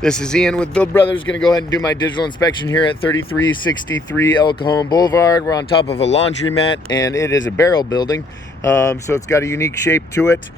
This is Ian with Build Brothers. Going to go ahead and do my digital inspection here at 3363 Cajon Blvd. We're on top of a laundromat, and it is a barrel building, so it's got a unique shape to it.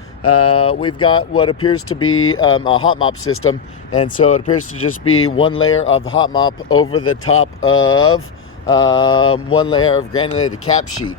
We've got what appears to be a hot mop system, and so it appears to just be one layer of hot mop over the top of one layer of granulated cap sheet.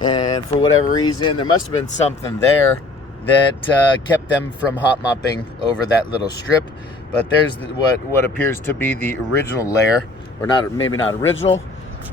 And for whatever reason, there must have been something there that kept them from hot mopping over that little strip. But there's what appears to be the original layer, or not, maybe not original,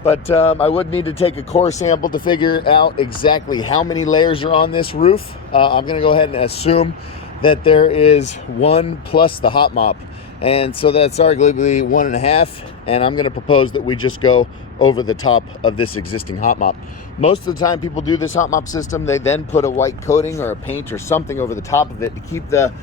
but I would need to take a core sample to figure out exactly how many layers are on this roof. I'm gonna go ahead and assume that there is one plus the hot mop, and so that's arguably 1.5, and I'm gonna propose that we just go over the top of this existing hot mop. Most of the time people do this hot mop system, they then put a white coating or a paint or something over the top of it to keep the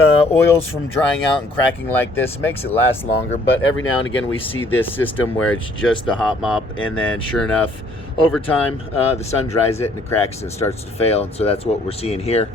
oils from drying out and cracking like this. Makes it last longer, but every now and again we see this system where it's just the hot mop, and then sure enough, over time the sun dries it and it cracks and it starts to fail, and so that's what we're seeing here.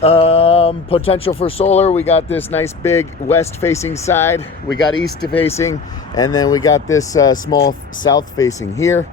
Potential for solar: we got this nice big west facing side, we got east facing, and then we got this small south facing here.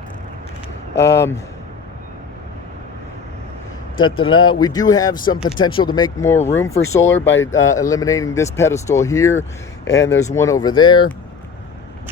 We do have some potential to make more room for solar by eliminating this pedestal here, and there's one over there.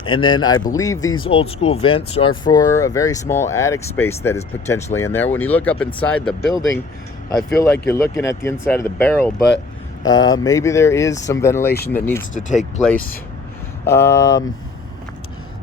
And then I believe these old school vents are for a very small attic space that is potentially in there. When you look up inside the building, I feel like you're looking at the inside of the barrel, but maybe there is some ventilation that needs to take place.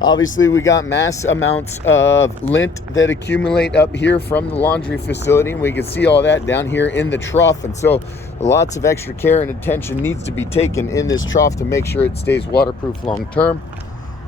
Obviously, we got mass amounts of lint that accumulate up here from the laundry facility, and we can see all that down here in the trough. And so lots of extra care and attention needs to be taken in this trough to make sure it stays waterproof long term.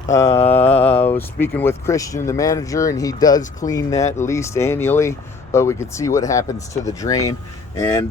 I was speaking with Christian, the manager, and he does clean that at least annually, but we can see what happens to the drain, and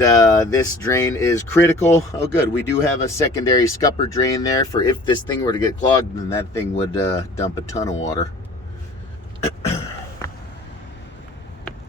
this drain is critical. Oh good, we do have a secondary scupper drain there for if this thing were to get clogged, then that thing would dump a ton of water.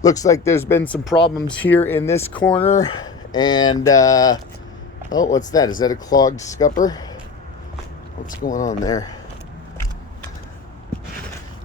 Looks like there's been some problems here in this corner, and oh, what's that? Is that a clogged scupper? What's going on there?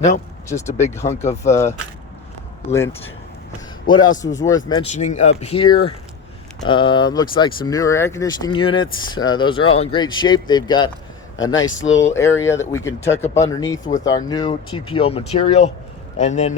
Nope, just a big hunk of lint. What else was worth mentioning up here? Looks like some newer air conditioning units. Those are all in great shape. They've got a nice little area that we can tuck up underneath with our new TPO material. And then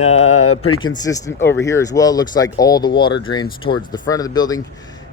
pretty consistent over here as well. Looks like all the water drains towards the front of the building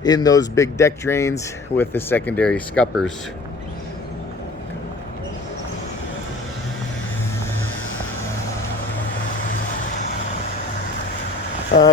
in those big deck drains with the secondary scuppers.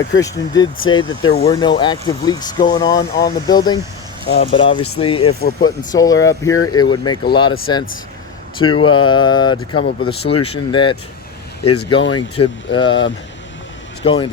Christian did say that there were no active leaks going on the building, but obviously if we're putting solar up here, it would make a lot of sense to come up with a solution that is going to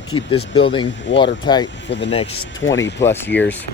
keep this building watertight for the next 20 plus years.